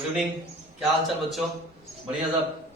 Good evening. क्या हाल चाल बच्चों? बढ़िया सब।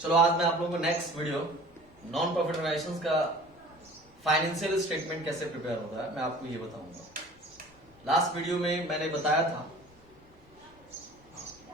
चलो आज मैं आप लोगों को next video non profit organisations का फाइनेंशियल स्टेटमेंट कैसे प्रिपेयर होता है मैं आपको ये बताऊंगा। लास्ट वीडियो में मैंने बताया था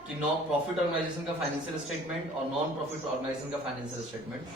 कि नॉन प्रॉफिट ऑर्गेनाइजेशन का फाइनेंशियल स्टेटमेंट और नॉन प्रॉफिट ऑर्गेनाइजेशन का फाइनेंशियल स्टेटमेंट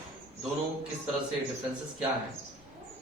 दोनों किस तरह से डिफरेंसेस क्या है।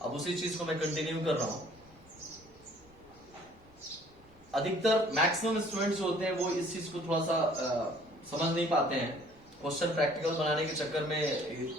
अब उसी चीज को मैं कंटिन्यू कर रहा हूं। अधिकतर मैक्सिमम स्टूडेंट्स जो होते हैं वो इस चीज को थोड़ा सा समझ नहीं पाते हैं। क्वेश्चन प्रैक्टिकल बनाने के चक्कर में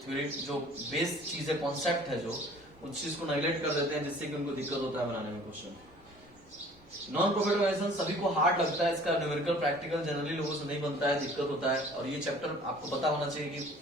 थ्योरी जो बेस चीज है, कॉन्सेप्ट है, जो उस चीज को नेग्लेक्ट कर देते हैं, जिससे कि उनको दिक्कत होता है बनाने में क्वेश्चन। नॉन प्रॉफिट ऑर्गेनाइजेशन सभी को हार्ड लगता है, इसका न्यूमेरिकल प्रैक्टिकल जनरली लोगों से नहीं बनता है, दिक्कत होता है। और ये चैप्टर आपको पता होना चाहिए कि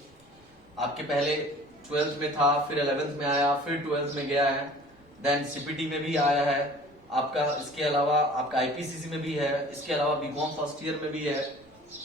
आपके पहले 12th में था, फिर 11th में आया, फिर 12th में गया है, देन सीपीटी में भी आया है आपका। इसके अलावा आपका आईपीसीसी में भी है, इसके अलावा बीकॉम फर्स्ट ईयर में भी है,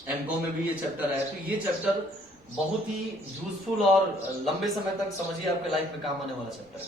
एमकॉम में भी ये चैप्टर है। तो ये चैप्टर बहुत ही यूजफुल और लंबे समय तक समझिए आपके लाइफ में काम आने वाला चैप्टर है।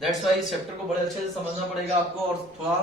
दैट्स वाई इस चैप्टर को बड़े अच्छे से समझना पड़ेगा आपको। और थोड़ा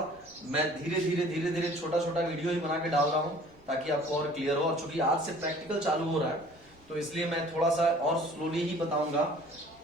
मैं धीरे धीरे छोटा छोटा वीडियो ही बना के डाल रहा हूं ताकि आपको और क्लियर हो। और चूंकि आज से प्रैक्टिकल चालू हो रहा है तो इसलिए मैं थोड़ा सा और स्लोली ही बताऊंगा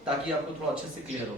ताकि आपको थोड़ा अच्छे से क्लियर हो।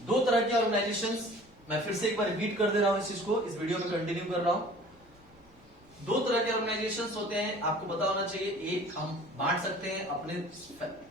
दो तरह के ऑर्गेनाइजेशंस, मैं फिर से एक बार रिपीट कर दे रहा हूं इस चीज को, इस वीडियो में कंटिन्यू कर रहा हूं। दो तरह के ऑर्गेनाइजेशंस होते हैं, आपको पता होना चाहिए। एक हम बांट सकते हैं अपने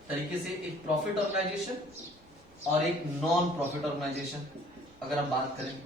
तरीके से, एक प्रॉफिट ऑर्गेनाइजेशन और एक नॉन प्रॉफिट ऑर्गेनाइजेशन। अगर हम बात करें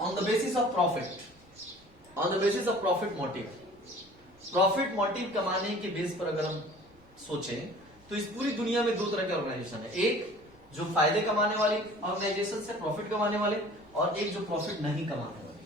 on the basis of profit, on the basis of profit motive, profit motive कमाने के बेस पर अगर हम सोचें तो इस पूरी दुनिया में दो तरह के ऑर्गेनाइजेशन है। एक जो फायदे कमाने वाली ऑर्गेनाइजेशन है, प्रॉफिट कमाने वाले, और एक जो प्रॉफिट नहीं कमाने वाली।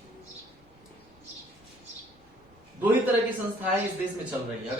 दो ही तरह की संस्थाएं इस देश में चल रही है।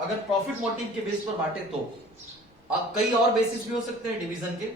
अगर प्रॉफिट मोटिव के बेस पर बांटे तो अब कई और बेसिस भी हो सकते हैं डिवीजन के,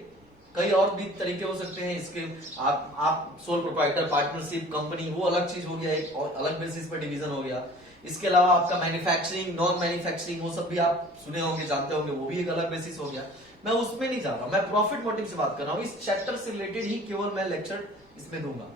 कई और भी तरीके हो सकते हैं इसके। आप सोल प्रोप्राइटर, पार्टनरशिप, कंपनी, वो अलग चीज हो गया, एक और अलग बेसिस पर डिवीजन हो गया। इसके अलावा आपका मैन्युफैक्चरिंग, नॉन मैन्युफैक्चरिंग, वो सब भी आप सुने होंगे, जानते होंगे, वो भी एक अलग बेसिस हो गया। मैं उसमें नहीं जा रहा हूं, मैं प्रॉफिट मोटिव से बात कर रहा हूं। इस चैप्टर से रिलेटेड ही केवल मैं लेक्चर इसमें दूंगा।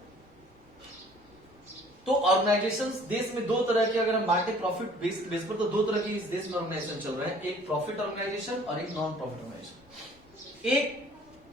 तो ऑर्गेनाइजेशंस देश में दो तरह के, अगर हम बांटे प्रॉफिट बेस पर, तो दो तरह की इस देश में ऑर्गेनाइजेशन चल रहे हैं, एक प्रॉफिट ऑर्गेनाइजेशन और एक नॉन प्रॉफिट ऑर्गेनाइजेशन। एक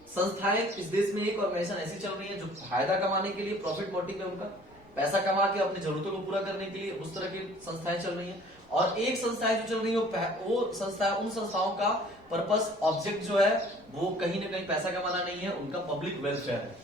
संस्थाएं इस देश में, एक ऑर्गेनाइजेशन ऐसी चल रही है जो फायदा कमाने के लिए, प्रॉफिट मोटिव है उनका, पैसा कमा के अपनी जरूरतों को पूरा करने के लिए उस तरह की संस्थाएं चल रही हैं। और एक संस्थाएं जो चल रही है वो संस्थाएं, उन संस्थाओं का पर्पस, ऑब्जेक्ट जो है वो कहीं ना कहीं पैसा कमाना नहीं है, उनका पब्लिक वेलफेयर है।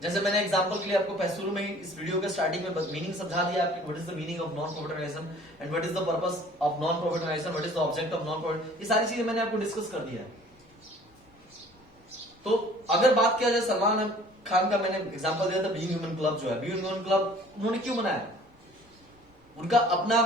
जैसे मैंने एग्जांपल के लिए आपको शुरू में ही इस वीडियो के स्टार्टिंग में मीनिंग समझा दिया आपको, what is the meaning of non profit organisation and what is the purpose of non profit organisation, what is the object of non profit, ये सारी चीजें मैंने आपको डिस्कस कर दिया है। तो अगर बात किया जाए सलमान खान का, मैंने एग्जांपल दिया था बीइंग ह्यूमन क्लब जो है, बीइंग ह्यूमन क्लब उन्होंने क्यों बनाया? उनका अपना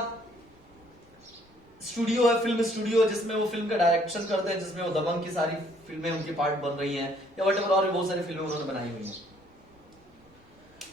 स्टूडियो है, फिल्म स्टूडियो, जिसमें वो फिल्म का डायरेक्शन करते हैं, जिसमें वो दबंग की सारी फिल्में उनके पार्ट बन रही हैं, या वट एवर और भी बहुत सारी फिल्में उन्होंने बनाई हुई हैं।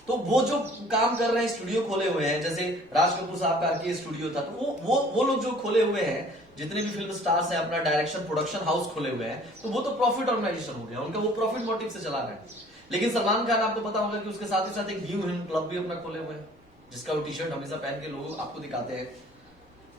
तो वो जो काम कर रहे हैं, स्टूडियो खोले हुए हैं, जैसे राज कपूर साहब का आरके स्टूडियो था, तो वो लोग जो खोले हुए हैं, जितने भी फिल्म स्टार्स हैं, अपना डायरेक्शन प्रोडक्शन हाउस खोले हुए हैं, तो वो तो प्रॉफिट ऑर्गेनाइजेशन हो गया उनका, वो प्रॉफिट मोटिव से चला रहे हैं। लेकिन सलमान खान, आपको पता होगा कि उसके साथ ही साथ एक बीइंग ह्यूमन क्लब भी अपना खोले हुए हैं, जिसका वो टी शर्ट हमेशा पहन के लोग आपको दिखाते हैं।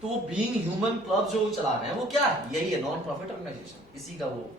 तो वो बीइंग ह्यूमन क्लब जो चला रहे हैं वो क्या है? यही है नॉन प्रॉफिट ऑर्गेनाइजेशन। इसी का वो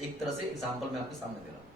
एक तरह से एग्जांपल मैं आपके सामने दे रहा हूं।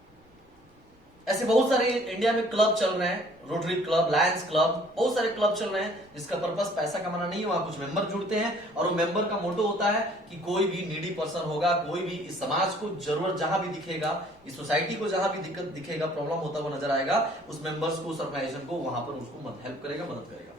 ऐसे बहुत सारे इंडिया में क्लब चल रहे हैं, रोटरी क्लब, लायंस क्लब, बहुत सारे क्लब चल रहे हैं जिसका पर्पस पैसा कमाना नहीं है। वहां कुछ मेंबर जुड़ते हैं और वो मेंबर का मोटो होता है कि कोई भी नीडी पर्सन होगा, कोई भी इस समाज को जरूरत जहां भी दिखेगा, इस सोसाइटी को जहां भी दिक्कत दिखेगा, प्रॉब्लम होता हुआ नजर आएगा, उस मेंबर्स को, उस ऑर्गेनाइजेशन को वहां पर उसको हेल्प करेगा, मदद करेगा।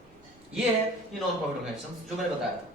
ये है ये नॉन प्रॉफिट ऑर्गेनाइजेशन जो मैंने बताया था।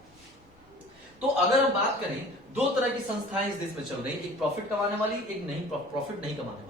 तो अगर हम बात करें, दो तरह की संस्थाएं इस देश में चल रही है, एक प्रॉफिट कमाने वाली, एक नहीं प्रॉफिट नहीं कमाने वाली।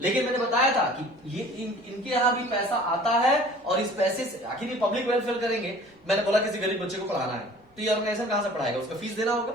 लेकिन मैंने बताया था कि ये इनके यहां भी पैसा आता है, और इस पैसे से आखिर ये पब्लिक वेलफेयर करेंगे। मैंने बोला किसी गरीब बच्चे को पढ़ाना है, तो ये ऑर्गेनाइजेशन कहां से पढ़ाएगा? उसका फीस देना होगा।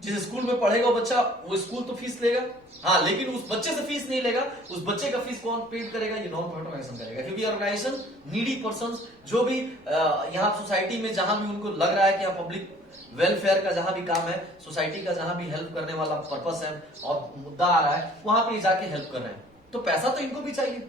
जिस स्कूल में पढ़ेगा वो बच्चा, वो स्कूल तो फीस लेगा, हाँ, लेकिन उस बच्चे से फीस नहीं लेगा। उस बच्चे का फीस कौन पेड करेगा? ये नॉन प्रॉफिट ऑर्गेनाइजेशन करेगा, क्योंकि ऑर्गेनाइजेशन नीडी पर्संस, जो भी यहाँ सोसाइटी में जहां भी उनको लग रहा है कि यहाँ पब्लिक वेलफेयर का जहां भी काम है, सोसाइटी का जहां भी हेल्प करने वाला पर्पस है और मुद्दा आ रहा है, वहां पे जाके हेल्प कर रहे हैं। तो पैसा तो इनको भी चाहिए।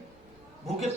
भूखे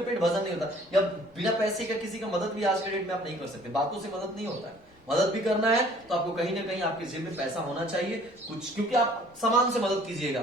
पेट भजन नहीं होता, या बिना पैसे का किसी का मदद भी आज के डेट में आप नहीं कर सकते। बातों से मदद नहीं होता है। मदद भी करना है तो आपको कहीं ना कहीं आपके जेब में पैसा होना चाहिए कुछ, क्योंकि आप सामान से मदद कीजिएगा,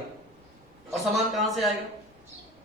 और सामान कहां से आएगा?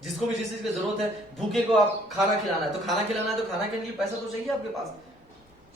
जिसको भी जिस चीज की जरूरत है, भूखे को आप खाना खिलाना है तो खाना के लिए पैसा तो चाहिए आपके पास।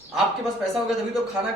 आपके पास पैसा होगा तभी तो खाना,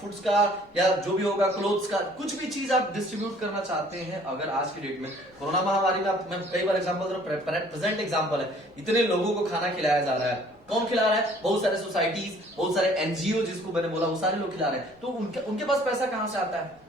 फूड्स का या जो भी होगा, क्लोथ्स का, कुछ भी चीज आप डिस्ट्रीब्यूट करना चाहते हैं। अगर आज की डेट में कोरोना महामारी में मैं कई बार एग्जांपल दे रहा हूं, प्रेजेंट एग्जांपल है, इतने लोगों को खाना खिलाया जा रहा है। कौन खिला रहा है? बहुत सारे सोसाइटीज, बहुत सारे एनजीओ, जिसको मैंने बोला वो सारे लोग खिला रहे हैं। तो उनके पास पैसा कहां से आता है?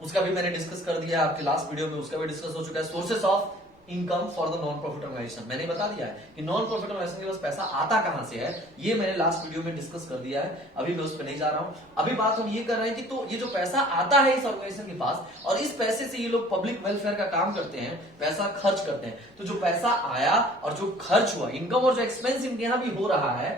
उसका भी मैंने डिस्कस कर दिया आपके लास्ट वीडियो में, उसका भी डिस्कस हो चुका है। Sources of income for the non profit organisation मैंने बता दिया है कि नॉन प्रॉफिट ऑर्गेनाइजेशन के पास पैसा आता कहां से है, ये मैंने लास्ट वीडियो में डिस्कस कर दिया है। अभी मैं उस पर नहीं जा रहा हूं। अभी बात हम ये कर रहे हैं कि तो ये जो पैसा आता है इस ऑर्गेनाइजेशन के पास, और इस पैसे से ये लोग पब्लिक वेलफेयर का काम करते हैं, पैसा खर्च करते हैं। तो जो पैसा आया और जो खर्च हुआ, इनकम और जो एक्सपेंस इनके यहां भी हो रहा है,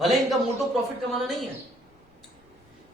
भले इनका मोटो प्रॉफिट कमाना नहीं है।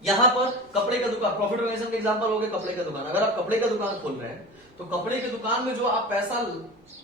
यहां पर कपड़े का दुकान, प्रॉफिट ऑर्गेनाइजेशन का एग्जांपल हो गया कपड़े का दुकान। अगर आप कपड़े का दुकान खोल रहे हैं तो कपड़े की दुकान में जो आप पैसा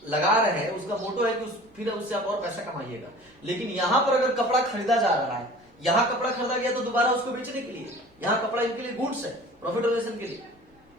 लगा रहे हैं, उसका मोटो है कि फिर उससे आप और पैसा कमाइएगा। लेकिन यहां पर अगर कपड़ा खरीदा जा रहा है, यहां कपड़ा खरीदा गया तो दोबारा उसको बेचने के लिए, यहां कपड़ा इनके लिए गुड्स है, प्रॉफिट ऑर्गेनाइजेशन के लिए,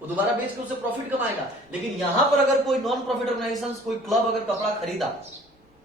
वो दोबारा बेच के उससे प्रॉफिट कमाएगा। लेकिन यहां पर अगर कोई नॉन प्रॉफिट ऑर्गेनाइजेशन, कोई क्लब अगर कपड़ा खरीदा,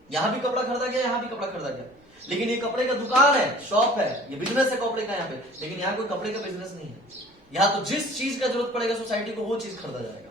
यहां भी कपड़ा खरीदा गया, यहां भी कपड़ा खरीदा गया, लेकिन ये कपड़े का दुकान है, शॉप है, ये बिजनेस है कपड़े का यहाँ पे, लेकिन यहाँ कोई कपड़े का बिजनेस नहीं है। यहाँ तो जिस चीज का जरूरत पड़ेगा सोसाइटी को, वो चीज खरीदा जाएगा।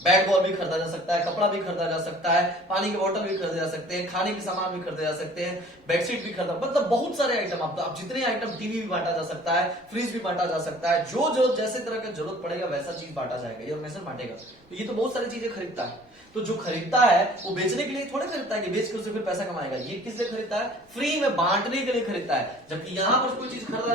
बैट बॉल भी खरीदा जा सकता है, कपड़ा भी खरीदा जा सकता है, पानी के बोतल भी खरीदे जा सकते हैं, खाने के सामान भी खरीदे जा सकते हैं, बेडशीट भी खरीदा, मतलब बहुत सारे आइटम। आप जितने आइटम, टीवी भी बांटा जा सकता है, फ्रिज भी बांटा जा सकता है, जो जैसे तरह का जरूरत पड़ेगा वैसा चीज बांटा जाएगा, ये ऑर्गेनाइजेशन बांटेगा। तो ये तो बहुत सारी चीजें खरीदता है। तो जो खरीदता है वो बेचने के लिए थोड़े खरीदता है कि बेच के उससे फिर पैसा कमाएगा। ये किस लिए खरीदता है? फ्री में बांटने के लिए खरीदता है। जबकि यहां पर कोई चीज खरीदा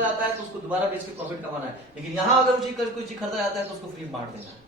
जाता है तो उसको दोबारा बेच के प्रॉफिट कमाना है, लेकिन यहां अगर कोई चीज खरीदा जाता है तो उसको फ्री में बांट देना है।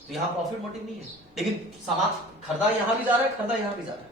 तो यहां प्रॉफिट मोटिव नहीं है, लेकिन सामान खरीदा यहां भी जा रहा है, खरीदा यहां भी जा रहा है।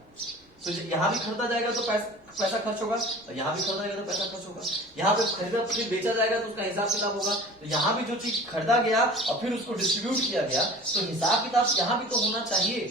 तो यहां भी खरीदा जाएगा तो पैसा खर्च होगा, और यहां भी खरीदा जाएगा तो पैसा खर्च होगा। यहां पे खरीदा फिर बेचा जाएगा तो उसका हिसाब किताब होगा। तो यहां भी जो चीज खरीदा गया और फिर उसको डिस्ट्रीब्यूट किया गया, तो हिसाब किताब यहां भी तो होना चाहिए।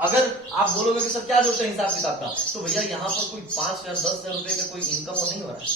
अगर आप बोलोगे कि सर क्या जरूरत है हिसाब किताब का, तो भैया यहाँ पर कोई 5 या 10,000 रुपए का कोई इनकम और नहीं हो रहा है।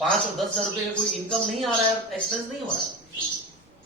5 और 10,000 रुपए का कोई इनकम नहीं आ रहा है, एक्सपेंस नहीं हो रहा है।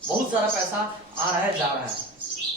बहुत सारा पैसा आ रहा है, जा रहा है,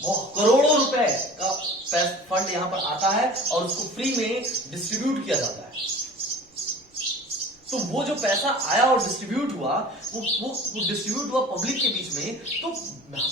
वो करोड़ों रुपए का फंड यहां पर आता है और उसको फ्री में डिस्ट्रीब्यूट किया जाता है। तो वो जो पैसा आया और डिस्ट्रीब्यूट हुआ, वो डिस्ट्रीब्यूट हुआ पब्लिक के बीच में। तो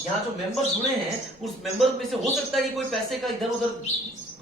यहाँ जो मेंबर जुड़े हैं, उस मेंबर में से हो सकता है कि कोई पैसे का इधर उधर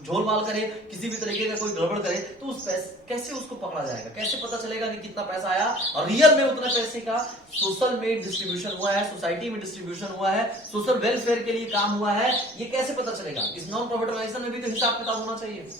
झोलमाल करे, किसी भी तरीके का कोई गड़बड़ करे, तो उस पैसे कैसे उसको पकड़ा जाएगा? कैसे पता चलेगा कि कितना पैसा आया और रियल में उतना पैसे का सोशल में डिस्ट्रीब्यूशन हुआ है, सोसाइटी में डिस्ट्रीब्यूशन हुआ है, सोशल वेलफेयर के लिए काम हुआ है? ये कैसे पता चलेगा? इस नॉन प्रॉफिट ऑर्गेनाइजेशन में भी तो हिसाब किताब होना चाहिए,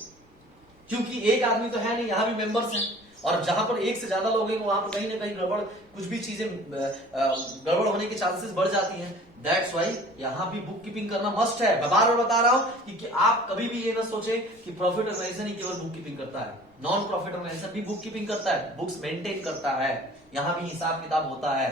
क्योंकि एक आदमी तो है नहीं, यहां भी मेंबर्स हैं, और जहां पर एक से ज्यादा लोग हैं वहां पर कहीं ना कहीं गड़बड़, कुछ भी चीजें गड़बड़ होने के चांसेस बढ़ जाती हैं। दैट्स वाई यहां भी बुक कीपिंग करना मस्ट है। मैं बार बार बता रहा हूं कि आप कभी भी ये ना सोचे कि प्रॉफिट ऑर्गेनाइजेशन ही केवल बुक कीपिंग करता है। नॉन प्रॉफिट ऑर्गेनाइजेशन भी बुक कीपिंग करता है, बुक्स मेंटेन करता है, यहां भी हिसाब किताब होता है।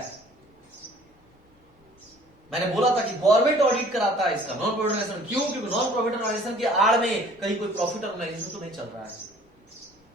मैंने बोला था कि गवर्नमेंट ऑडिट कराता है इसका, नॉन प्रॉफिट ऑर्गेनाइजेशन। क्यों? क्योंकि नॉन प्रॉफिट ऑर्गेनाइजेशन के आड़ में कहीं कोई प्रॉफिट ऑर्गेनाइजेशन तो नहीं चल रहा है।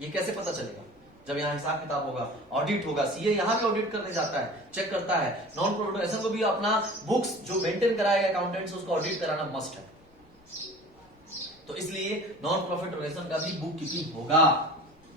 ये कैसे पता चलेगा? जब यहाँ हिसाब किताब होगा, ऑडिट होगा, सीए यहाँ भी ऑडिट करने जाता है, चेक करता है। नॉन प्रॉफिट ऑर्गेनाइजेशन को भी अपना बुक्स जो मेंटेन कराएगा अकाउंटेंट्स, उसको ऑडिट कराना मस्ट है। तो इसलिए नॉन प्रॉफिट ऑर्गेनाइजेशन का भी बुक कीपिंग होगा,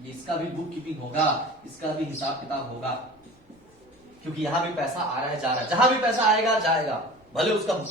इसका भी बुक कीपिंग होगा, इसका भी हिसाब किताब होगा, क्योंकि यहां भी पैसा आ रहा है, जा रहा है। जहां भी पैसा आएगा जाएगा, भले उसका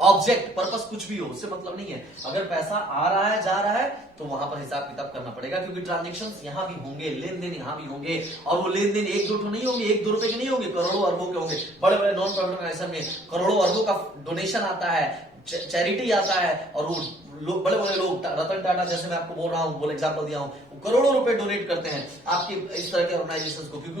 ऑब्जेक्ट पर्पस कुछ भी हो, उससे मतलब नहीं है। अगर पैसा आ रहा है, जा रहा है, तो वहां पर हिसाब किताब करना पड़ेगा, क्योंकि ट्रांजेक्शंस यहां भी होंगे, लेन देन यहां भी होंगे, और वो लेन देन 1-2 नहीं होंगे, 1-2 रुपए के नहीं होंगे, करोड़ों अरबों के होंगे। बड़े बड़े नॉन प्रॉफिट ऑर्गेनाइजेशन में करोड़ों अरबों का डोनेशन आता है, चैरिटी आता है, और वो बड़े बड़े लोग, रतन टाटा जैसे मैं आपको बोल रहा हूं, बोल एग्जांपल दिया हूं, वो करोड़ों रुपए डोनेट करते हैं आपके इस तरह के ऑर्गेनाइजेशंस को, क्योंकि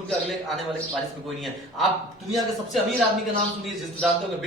उनके अगले आने वाले बारिश में कोई नहीं है। आप दुनिया के सबसे अमीर आदमी का नाम सुनिए, जिसको जानते हो,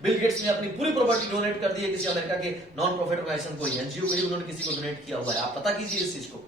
बिल गेट्स ने अपनी पूरी प्रॉपर्टी डोनेट कर दी है किसी अमेरिका के नॉन प्रॉफिट ऑर्गेनाइजेशन को, एनजीओ को ही उन्होंने किसी को डोनेट किया हुआ है। आप पता कीजिए इस चीज को।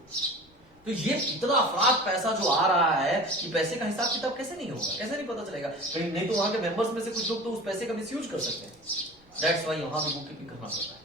तो ये इतना अफराद पैसा जो आ रहा है कि पैसे का हिसाब किताब कैसे नहीं होगा, कैसे नहीं पता चलेगा, कहीं नहीं तो वहां के मेंबर्स में से कुछ लोग तो उस पैसे का मिसयूज कर सकते हैं। दैट्स वाई वहां भी बुक कीपिंग करना पड़ता है।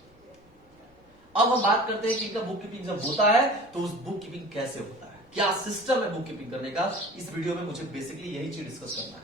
अब हम बात करते हैं कि इनका बुक कीपिंग जब होता है तो उस बुक कीपिंग कैसे होता है, क्या सिस्टम है बुक कीपिंग करने का। इस वीडियो में मुझे बेसिकली यही चीज डिस्कस करना है।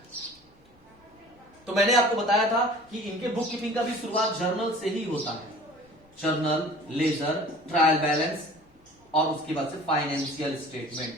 तो मैंने आपको बताया था कि इनके बुक कीपिंग का भी शुरुआत जर्नल से ही होता है, जर्नल, लेजर, ट्रायल बैलेंस और उसके बाद से financial statement.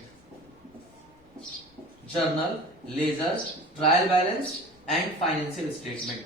Journal, ledger, trial balance and financial statement,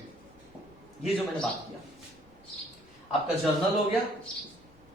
ये जो मैंने बात किया, आपका जर्नल हो गया,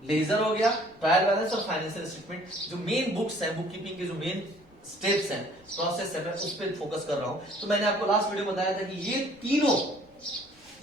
लेजर हो गया, ट्रायल बैलेंस और फाइनेंशियल स्टेटमेंट, जो मेन बुक्स है बुक कीपिंग के, जो मेन स्टेप्स हैं, प्रोसेस है, मैं उस पर फोकस कर रहा हूं। तो मैंने आपको लास्ट वीडियो में बताया था कि ये तीनों,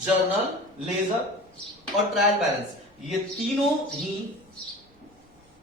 जर्नल, लेजर और ट्रायल बैलेंस, ये तीनों ही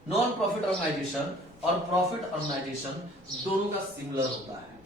नॉन प्रॉफिट ऑर्गेनाइजेशन और प्रॉफिट ऑर्गेनाइजेशन दोनों का सिमिलर होता है।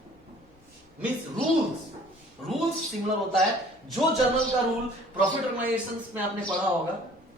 मींस रूल्स सिमिलर होता है। जो जर्नल का रूल प्रॉफिट ऑर्गेनाइजेशन में आपने पढ़ा होगा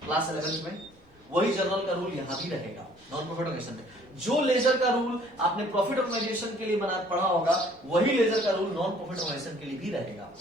क्लास 11th में, वही जर्नल का रूल यहां भी रहेगा नॉन प्रॉफिट ऑर्गेनाइजेशन में। जो लेजर का रूल आपने प्रॉफिट ऑर्गेनाइजेशन के लिए पढ़ा होगा, वही लेजर का रूल नॉन प्रॉफिट ऑर्गेनाइजेशन के लिए भी रहेगा।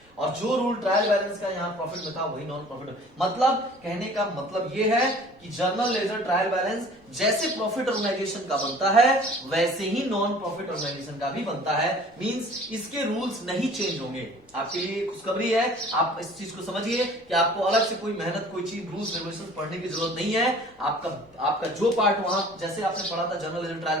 और जो रूल ट्रायल बैलेंस का यहां प्रॉफिट में था, वही नॉन प्रॉफिट। मतलब कहने का मतलब यह है कि जर्नल, लेजर, ट्रायल बैलेंस जैसे प्रॉफिट ऑर्गेनाइजेशन का बनता है, वैसे ही नॉन प्रॉफिट ऑर्गेनाइजेशन का भी बनता है। मींस इसके रूल्स नहीं चेंज होंगे। आपके लिए खुशखबरी है, आप इस चीज को समझिए कि आपको अलग से कोई मेहनत, कोई चीज, रूल्स रेगुलेशन पढ़ने की जरूरत नहीं है। आपका जो पार्ट वहां जैसे आपने पढ़ा था journal, ledger, trial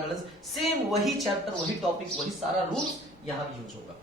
balance, same वही चैप्टर, वही टॉपिक, वही सारा रूल्स यहां भी यूज होगा।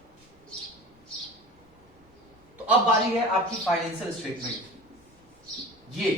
तो अब बारी है आपकी फाइनेंशियल स्टेटमेंट। ये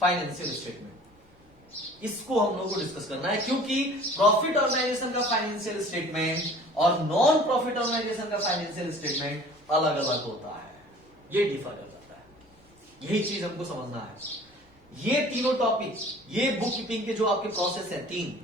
फाइनेंशियल स्टेटमेंट, इसको हम लोगों को डिस्कस करना है, क्योंकि प्रॉफिट ऑर्गेनाइजेशन का फाइनेंशियल स्टेटमेंट और नॉन प्रॉफिट ऑर्गेनाइजेशन का फाइनेंशियल स्टेटमेंट अलग अलग होता है, ये डिफर कर जाता है। यही चीज हमको समझना है। ये तीनों टॉपिक, ये बुक कीपिंग के जो आपके प्रोसेस है तीन,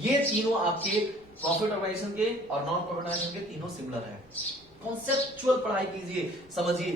ये तीनों आपके प्रॉफिट ऑर्गेनाइजेशन के और नॉन प्रॉफिट ऑर्गेनाइजेशन के तीनों सिमिलर है। कॉन्सेप्चुअल पढ़ाई कीजिए, समझिए।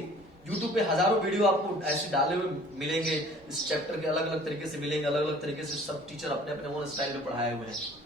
YouTube पे हजारों वीडियो आपको ऐसे डाले हुए मिलेंगे, इस चैप्टर के अलग अलग तरीके से मिलेंगे, अलग अलग तरीके से सब टीचर अपने अपने ओन स्टाइल में पढ़ाए हुए हैं।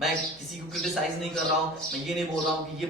मैं किसी को क्रिटिसाइज नहीं कर रहा हूं, मैं ये नहीं बोल रहा हूं कि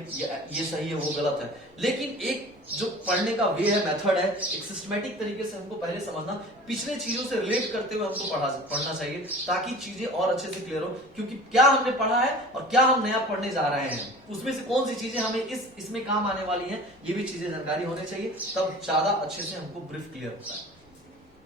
ये सही है वो गलत है, लेकिन एक जो पढ़ने का वे है, मेथड है, एक सिस्टमेटिक तरीके से हमको पहले समझना, पिछले चीजों से रिलेट करते हुए हमको पढ़ना चाहिए, ताकि चीजें और अच्छे से क्लियर हो। क्योंकि क्या हमने पढ़ा है और क्या हम नया पढ़ने जा रहे हैं, उसमें से कौन सी चीजें हमें इसमें काम आने वाली है, ये भी चीजें जानकारी होनी चाहिए, तब ज्यादा अच्छे से हमको ब्रीफ क्लियर होता है।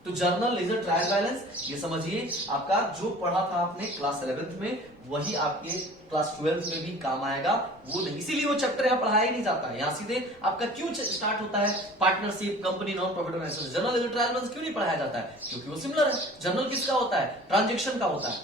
तो जर्नल, लेजर, ट्रायल बैलेंस, ये समझिए आपका जो पढ़ा था आपने क्लास 11th में, वही आपके क्लास 12th में भी काम आएगा। वो नहीं, इसीलिए वो चैप्टर यहाँ पढ़ाया ही नहीं जाता है। यहाँ सीधे आपका क्यों स्टार्ट होता है partnership, company, non profit organisation. Journal, ledger, trial balance क्यों नहीं पढ़ाया जाता है? क्योंकि वो सिमिलर है। जर्नल किसका होता है? ट्रांजेक्शन का होता है।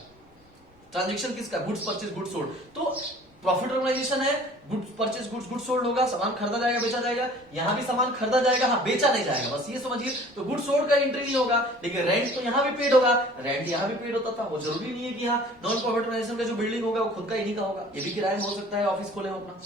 ट्रांजेक्शन किसका? Goods purchase, goods sold. तो प्रॉफिट ऑर्गेनाइजेशन है, गुड्स परचेज, गुड्स सोल्ड होगा, सामान खरीदा जाएगा, बेचा जाएगा। यहां भी सामान खरीदा जाएगा, हाँ, बेचा नहीं जाएगा, बस ये समझिए। तो गुड्स सोल्ड का एंट्री नहीं होगा, लेकिन रेंट तो यहां भी पेड होगा, रेंट यहां भी पेड होता था। वो जरूरी नहीं है कि यहाँ नॉन प्रॉफिट ऑर्गेनाइजेशन का जो बिल्डिंग होगा वो खुद का इन्हीं का होगा, ये भी किराए में हो सकता है, ऑफिस खोले अपना।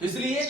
तो इसलिए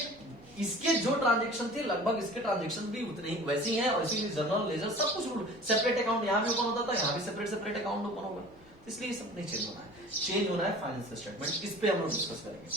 इसके जो ट्रांजेक्शन थे, लगभग इसके ट्रांजेक्शन भी उतने ही वैसे ही हैं, और इसीलिए जर्नल, लेजर सब कुछ रूल, सेपरेट अकाउंट यहां भी ओपन होता था, यहां भी सेपरेट अकाउंट ओपन होगा। इसलिए ये सब नहीं चेंज होना है। चेंज होना है फाइनेंशियल स्टेटमेंट, इस पे हम लोग डिस्कस करेंगे।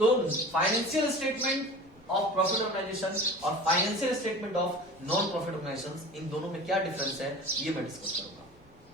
तो financial statement of profit organisation और financial statement of non profit organisation, इन दोनों में क्या डिफरेंस है, ये मैं डिस्कस करूंगा,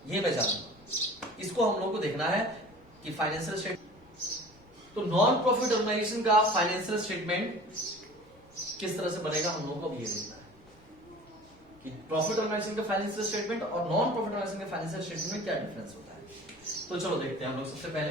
ये मैं जानूंगा। इसको हम लोग को देखना है कि फाइनेंशियल स्टेटमेंट, तो नॉन प्रॉफिट ऑर्गेनाइजेशन का फाइनेंशियल स्टेटमेंट किस तरह से बनेगा, हम लोगों को भी ये देखना है कि प्रॉफिट ऑर्गेनाइजेशन का फाइनेंशियल स्टेटमेंट और नॉन प्रॉफिट ऑर्गेनाइजेशन के फाइनेंशियल स्टेटमेंट में क्या डिफरेंस होता है। तो चलो देखते हैं हम लोग। सबसे पहले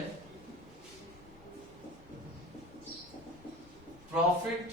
प्रॉफिट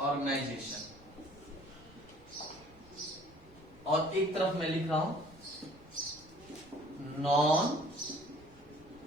ऑर्गेनाइजेशन, और एक तरफ मैं लिख रहा हूं नॉन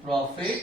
प्रॉफिट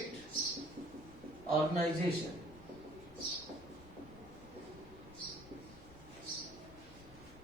ऑर्गेनाइजेशन।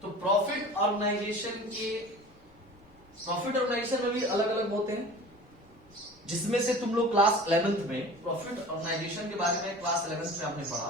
तो प्रॉफिट ऑर्गेनाइजेशन के, प्रॉफिट ऑर्गेनाइजेशन में भी अलग अलग होते हैं, जिसमें से तुम लोग क्लास 11th में प्रॉफिट ऑर्गेनाइजेशन के बारे में क्लास 11th में आपने पढ़ा।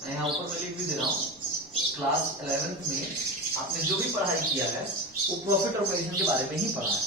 मैं यहां ऊपर में लिख भी दे रहा हूं, क्लास 11th में आपने जो भी पढ़ाई किया है वो प्रॉफिट ऑर्गेनाइजेशन के बारे में ही पढ़ा है।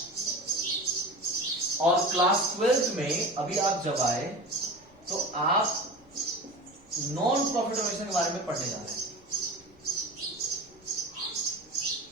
और क्लास 12th में अभी आप जब आए तो आप नॉन प्रॉफिट ऑर्गेनाइजेशन के बारे में पढ़ने जा रहे हैं।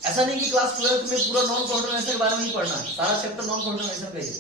ऐसा नहीं कि क्लास 12th में पूरा नॉन प्रॉफिट ऑर्गेनाइजेशन के बारे में ही पढ़ना है, सारा चैप्टर नॉन प्रॉफिट ऑर्गेनाइजेशन का ही है।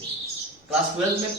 क्लास 12th में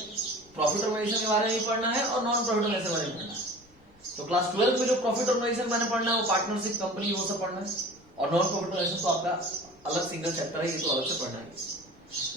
प्रॉफिट ऑर्गेनाइजेशन के बारे में ही पढ़ना है और नॉन प्रॉफिट ऑर्गेनाइजेशन के बारे में पढ़ना है। तो क्लास 12th में जो प्रॉफिट ऑर्गेनाइजेशन मैंने पढ़ना है वो पार्टनरशिप, कंपनी, वो सब पढ़ना है। और नॉन प्रॉफिट ऑर्गेनाइजेशन तो आपका अलग सिंगल चैप्टर है, ये तो अलग से पढ़ना है।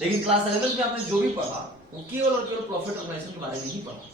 लेकिन क्लास 11th में आपने जो भी पढ़ा वो केवल और केवल प्रॉफिट ऑर्गेनाइजेशन के बारे में ही पढ़ा।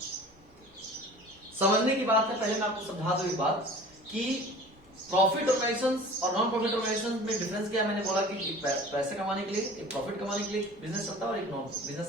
समझने की बात है, पहले मैं आपको समझा दूं एक बात कि प्रॉफिट ऑर्गेनाइजेशन और नॉन प्रॉफिट ऑर्गेनाइजेशन में डिफरेंस क्या है। मैंने बोला कि पैसे कमाने के लिए, एक प्रॉफिट कमाने के लिए बिजनेस चलता है और एक नॉन बिजनेस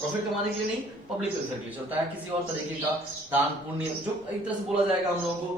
प्रॉफिट कमाने के लिए नहीं, पब्लिक वेलफेयर के लिए चलता है। किसी और तरीके का दान पुण्य, जो एक तरह से बोला जाएगा हम लोगों को,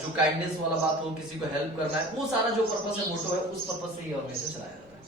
जो काइंडनेस वाला बात हो, किसी को हेल्प करना है, वो सारा जो पर्पस है, मोटो है, उस पर्पस से ये ऑर्गेनाइजेशन चलाया जाता है।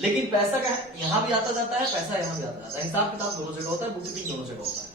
लेकिन पैसा का यहां भी आता जाता है, पैसा यहां भी आता जाता है, हिसाब किताब दोनों जगह होता है, बुक कीपिंग दोनों जगह होता है।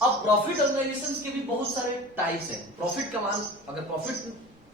अब प्रॉफिट ऑर्गेनाइजेशन के भी बहुत सारे टाइप्स हैं। प्रॉफिट कमान, अगर प्रॉफिट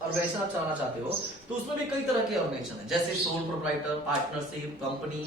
ऑर्गेनाइजेशन आप चलाना चाहते हो तो उसमें भी कई तरह के ऑर्गेनाइजेशन है, जैसे सोल प्रोप्राइटर, पार्टनरशिप, कंपनी।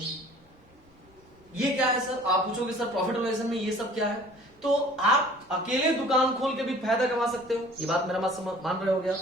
ये क्या है सर? आप पूछोगे सर प्रॉफिट ऑर्गेनाइजेशन में ये सब क्या है? तो आप अकेले दुकान खोल के भी फायदा कमा सकते हो, ये बात मेरा बात मान रहे हो गया।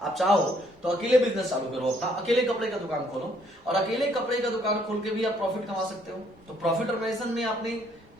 आप चाहो तो अकेले बिजनेस चालू करो अपना, अकेले कपड़े का दुकान खोलो और अकेले कपड़े का दुकान खोल के भी आप प्रॉफिट कमा सकते हो। तो प्रॉफिट ऑर्गेनाइजेशन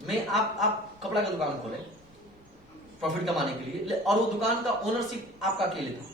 में आप कपड़ा का दुकान खोले प्रॉफिट कमाने के लिए, और वो दुकान का ओनरशिप आपका अकेले था।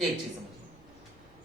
एक चीज समझिए।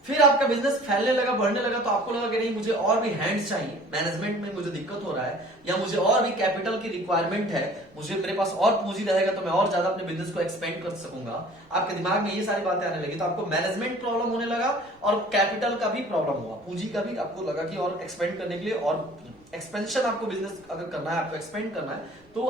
फिर आपका बिजनेस फैलने लगा, बढ़ने लगा, तो आपको लगा कि नहीं, मुझे और भी हैंड्स चाहिए, मैनेजमेंट में मुझे दिक्कत हो रहा है, या मुझे और भी कैपिटल की रिक्वायरमेंट है, मुझे मेरे पास और पूंजी रहेगा तो मैं और ज्यादा अपने बिजनेस को एक्सपेंड कर सकूंगा। आपके दिमाग में ये सारी बातें आने लगी, तो आपको मैनेजमेंट प्रॉब्लम होने लगा और कैपिटल का भी प्रॉब्लम हुआ, पूंजी का भी। आपको लगा कि और एक्सपेंड करने के लिए, और एक्सपेंशन आपको बिजनेस अगर करना है, आपको एक्सपेंड करना है, तो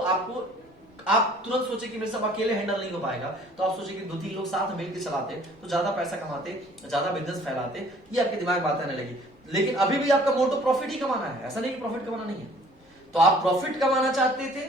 आप तुरंत सोचे कि मेरे सब अकेले हैंडल नहीं हो पाएगा, तो आप सोचे कि 2-3 लोग साथ मिलकर चलाते तो ज्यादा पैसा कमाते, ज्यादा बिजनेस फैलाते। ये आपके दिमाग में बातें आने लगी। लेकिन अभी भी आपका मोटो प्रॉफिट ही कमाना है, ऐसा नहीं कि प्रॉफिट कमाना नहीं है। तो आप प्रॉफिट कमाना चाहते थे,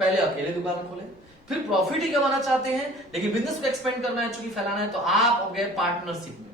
पहले अकेले दुकान खोले, फिर प्रॉफिट ही कमाना चाहते हैं लेकिन बिजनेस को एक्सपेंड करना है, चूंकि फैलाना है, तो आप हो गए पार्टनरशिप में।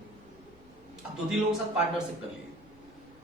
अब 2-3 लोगों के साथ पार्टनरशिप कर लिए,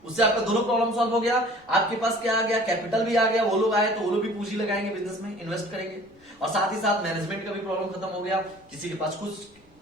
उससे आपका दोनों प्रॉब्लम सॉल्व हो गया। आपके पास क्या आ गया? कैपिटल भी आ गया। वो लोग आए तो वो लोग भी पूंजी लगाएंगे बिजनेस में, इन्वेस्ट करेंगे, और साथ ही साथ मैनेजमेंट का भी प्रॉब्लम खत्म हो गया। किसी के पास कुछ,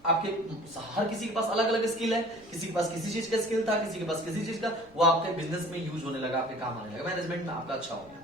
हर किसी के पास अलग अलग स्किल है, किसी के पास किसी चीज का स्किल था, किसी के पास किसी चीज का, वो आपके बिजनेस में यूज होने लगा, आपके काम आने लगा, मैनेजमेंट में आपका अच्छा हो गया।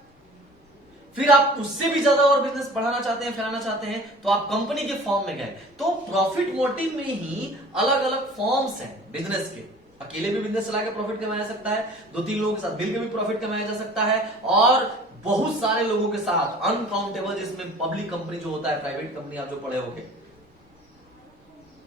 फिर आप उससे भी ज्यादा और बिजनेस बढ़ाना चाहते हैं, फैलाना चाहते हैं, तो आप कंपनी के फॉर्म में गए। तो प्रॉफिट मोटिव में ही अलग अलग फॉर्म्स हैं बिजनेस के। अकेले भी बिजनेस चला के प्रॉफिट कमाया जा सकता है, 2-3 लोगों के साथ मिलकर भी प्रॉफिट कमाया जा सकता है, और बहुत सारे लोगों के साथ अनकाउंटेबल, जिसमें पब्लिक कंपनी जो होता है, प्राइवेट कंपनी आप जो पढ़े होंगे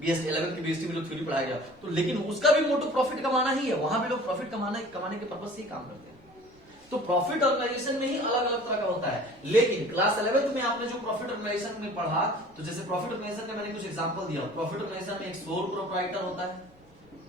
BS 11 की BST में जो थ्योरी पढ़ाया गया, तो लेकिन उसका भी मोटो प्रॉफिट कमाना ही है। वहां भी लोग प्रॉफिट कमाने के पर्पज से ही काम करते हैं। तो प्रॉफिट ऑर्गेनाइजेशन में ही अलग अलग तरह का होता है। लेकिन क्लास 11th में आपने जो प्रॉफिट ऑर्गेनाइजेशन में पढ़ा, तो जैसे प्रॉफिट ऑर्गेनाइजेशन का मैंने कुछ एग्जांपल दिया। प्रॉफिट ऑर्गेनाइजेशन में एक सोल प्रोप्राइटर होता है,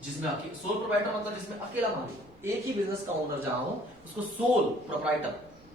जिसमें सोल प्रोप्राइटर मतलब जिसमें अकेला मालिक, एक ही बिजनेस का ओनर जहां हो उसको सोल प्रोप्राइटर,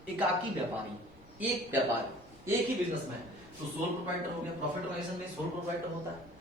एकाकी व्यापारी, एक व्यापारी, एक ही बिजनेसमैन, तो सोल प्रोप्राइटर हो गया। प्रॉफिट ऑर्गेनाइजेशन में सोल प्रोप्राइटर होता है।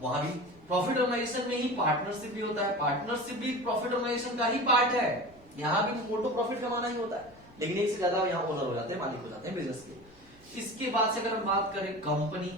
वहां भी प्रॉफिट ऑर्गेनाइजेशन में ही पार्टनरशिप भी होता है, पार्टनरशिप भी प्रॉफिट ऑर्गेनाइजेशन का ही पार्ट है। यहां भी मोटो प्रॉफिट कमाना ही होता है, लेकिन एक से ज्यादा यहां ओनर हो जाते हैं, मालिक हो जाते हैं बिजनेस के। इसके बाद से अगर हम बात करें कंपनी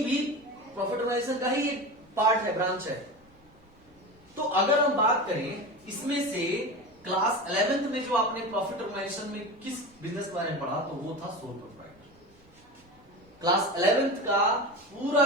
भी प्रॉफिट ऑर्गेनाइजेशन का ही एक पार्ट है, ब्रांच है। तो अगर हम बात करें इसमें से क्लास 11th में जो आपने प्रॉफिट ऑर्गेनाइजेशन में किस बिजनेस के बारे में पढ़ा, तो वो था सोल प्रोप्राइटर। क्लास 11th का पूरा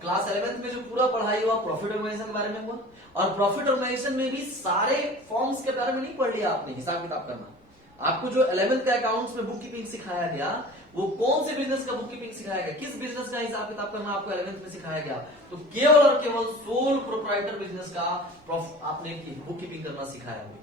क्लास 11th में जो पूरा पढ़ाई हुआ प्रॉफिट ऑर्गेनाइजेशन के बारे में हुआ, और प्रॉफिट ऑर्गेनाइजेशन में भी सारे फॉर्म्स के बारे में नहीं पढ़ लिया आपने, हिसाब किताब करना। आपको जो 11th के अकाउंट्स में बुक कीपिंग सिखाया गया, वो कौन से बिजनेस का बुक कीपिंग सिखाया गया, किस बिजनेस का हिसाब किताब करना आपको 11th में सिखाया गया, तो केवल और केवल सोल प्रोप्राइटर बिजनेस का आपने बुक कीपिंग करना सिखाया हुआ।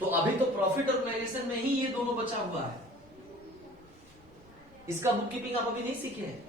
तो अभी तो प्रॉफिट ऑर्गेनाइजेशन में ही ये दोनों बचा हुआ है, इसका बुक कीपिंग आप अभी नहीं सीखे हैं।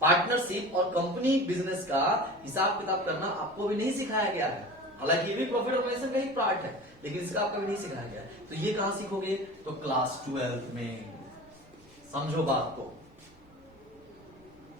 पार्टनरशिप और कंपनी बिजनेस का हिसाब किताब करना आपको भी नहीं सिखाया गया है। हालांकि ये भी प्रॉफिट ऑर्गेनाइजेशन का ही पार्ट है, लेकिन इसका आपको भी नहीं सिखाया गया है। तो ये कहां सीखोगे? तो क्लास 12th में। समझो बात को।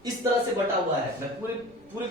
इस तरह से बटा हुआ है। मैं पूरे पूरे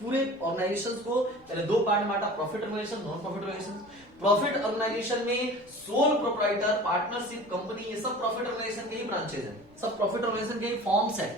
पूरे ऑर्गेनाइजेशन को पहले दो पार्ट में बांटा, profit organisation, non profit organisation. Profit organisation में सोल प्रोप्राइटर, पार्टनरशिप, कंपनी, ये सब प्रॉफिट ऑर्गेनाइजेशन के ही ब्रांचेज हैं, सब प्रॉफिट ऑर्गेनाइजेशन के ही फॉर्म्स हैं।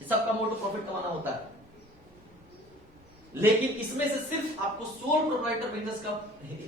ये सबका मोटो प्रॉफिट कमाना होता है। लेकिन इसमें से सिर्फ आपको सोल प्रोप्राइटर बिजनेस का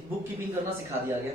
बुक कीपिंग करना सिखा दिया गया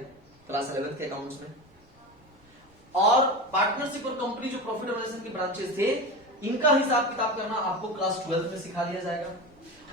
क्लास 11 के अकाउंट्स में। और पार्टनरशिप और कंपनी जो प्रॉफिट ऑर्गेनाइजेशन के ब्रांचेस थे, इनका हिसाब किताब करना आपको क्लास 12 में सिखा दिया जाएगा।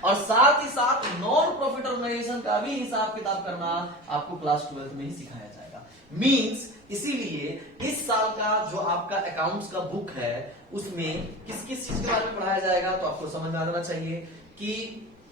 और साथ ही साथ नॉन प्रॉफिट ऑर्गेनाइजेशन का भी हिसाब किताब करना आपको क्लास 12 में ही सिखाया जाएगा। मींस इसीलिए इस साल का जो आपका अकाउंट्स का बुक है उसमें किस किस चीज के बारे में पढ़ाया जाएगा, तो आपको समझ में आ जाना चाहिए कि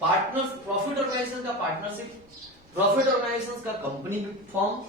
पार्टनर प्रॉफिट ऑर्गेनाइजेशन का पार्टनरशिप, प्रॉफिट ऑर्गेनाइजेशन का कंपनी फॉर्म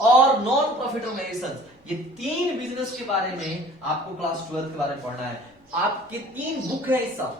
और नॉन प्रॉफिट ऑर्गेनाइजेशन, ये तीन बिजनेस के बारे में आपको क्लास 12 के बारे में पढ़ना है। आपके 3 बुक है इस साल,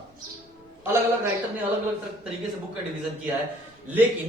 अलग अलग राइटर ने अलग अलग तरीके से बुक का डिवीजन किया है, लेकिन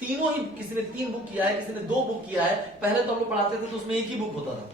तीनों ही, किसी ने 3 बुक किया है, किसी ने 2 बुक किया है। पहले तो हम लोग पढ़ाते थे तो उसमें एक ही बुक होता था,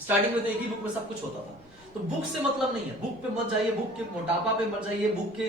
स्टार्टिंग में तो एक ही बुक में सब कुछ होता था। तो बुक से मतलब नहीं है, बुक पे मत जाइए, बुक के मोटापा पे मत जाइए, बुक के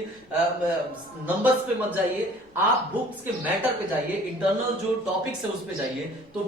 नंबर्स पे मत जाइए, आप बुक्स के मैटर पे जाइए, इंटरनल जो टॉपिक्स है उस पे जाइए। तो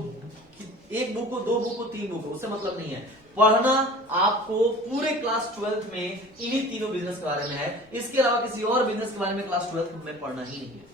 एक बुक हो, 2 बुक हो, 3 बुक हो, उससे मतलब नहीं है। पढ़ना आपको पूरे क्लास 12 में इन्हीं तीनों बिजनेस के बारे में है, इसके अलावा किसी और बिजनेस के बारे में क्लास 12 में पढ़ना ही नहीं है।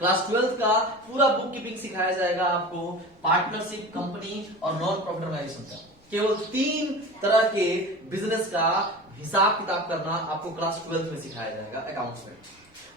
क्लास 12 का पूरा बुक कीपिंग सिखाया जाएगा आपको पार्टनरशिप, कंपनी और नॉन प्रॉफिट ऑर्गेनाइजेशन का। केवल 3 तरह के बिजनेस का हिसाब किताब करना आपको क्लास 12 में सिखाया जाएगा अकाउंट्स में।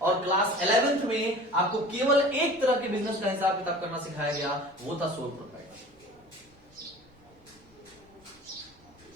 और क्लास 11th में आपको केवल एक तरह के बिजनेस का हिसाब किताब करना सिखाया गया, वो था सोल प्रोप्राइटर।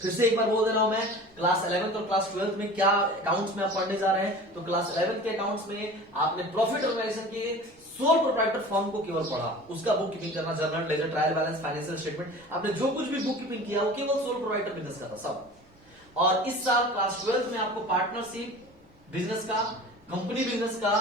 फिर से एक बार बोल दे रहा हूं मैं, क्लास 11th और क्लास 12th में क्या अकाउंट्स में आप पढ़ने जा रहे हैं। तो क्लास 11th के अकाउंट्स में आपने प्रॉफिट ऑर्गेनाइजेशन के सोल प्रोप्राइटर फॉर्म को केवल पढ़ा, उसका बुक कीपिंग करना, journal, ledger, trial balance, financial statement, आपने जो कुछ भी बुक कीपिंग किया वो केवल सोल प्रोप्राइटर बिजनेस का था सब। और इस साल क्लास 12th में आपको पार्टनरशिप बिजनेस का, कंपनी बिजनेस का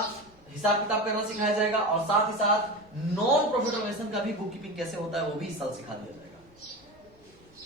हिसाब किताब करना सिखाया जाएगा, और साथ ही साथ नॉन प्रॉफिट ऑर्गेनाइजेशन का भी बुक कीपिंग कैसे होता है वो भी इस साल सिखा दिया जाएगा।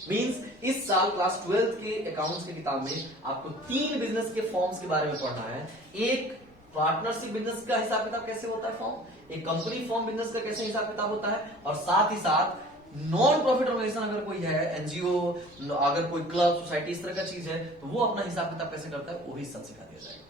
मींस इस साल क्लास 12th के अकाउंट्स की किताब में आपको 3 बिजनेस के फॉर्म्स के बारे में पढ़ना है। एक पार्टनरशिप बिजनेस का हिसाब किताब कैसे होता है फॉर्म, एक कंपनी फॉर्म बिजनेस का कैसे हिसाब किताब होता है, और साथ ही साथ नॉन प्रॉफिट ऑर्गेनाइजेशन अगर कोई है, एनजीओ, अगर कोई क्लब, सोसाइटी, इस तरह का चीज है, तो वो अपना हिसाब किताब कैसे करता है वो भी इस साल सिखा दिया जाएगा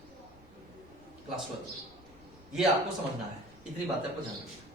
क्लास 12 में। ये आपको समझना है, इतनी बातें आपको जानना है।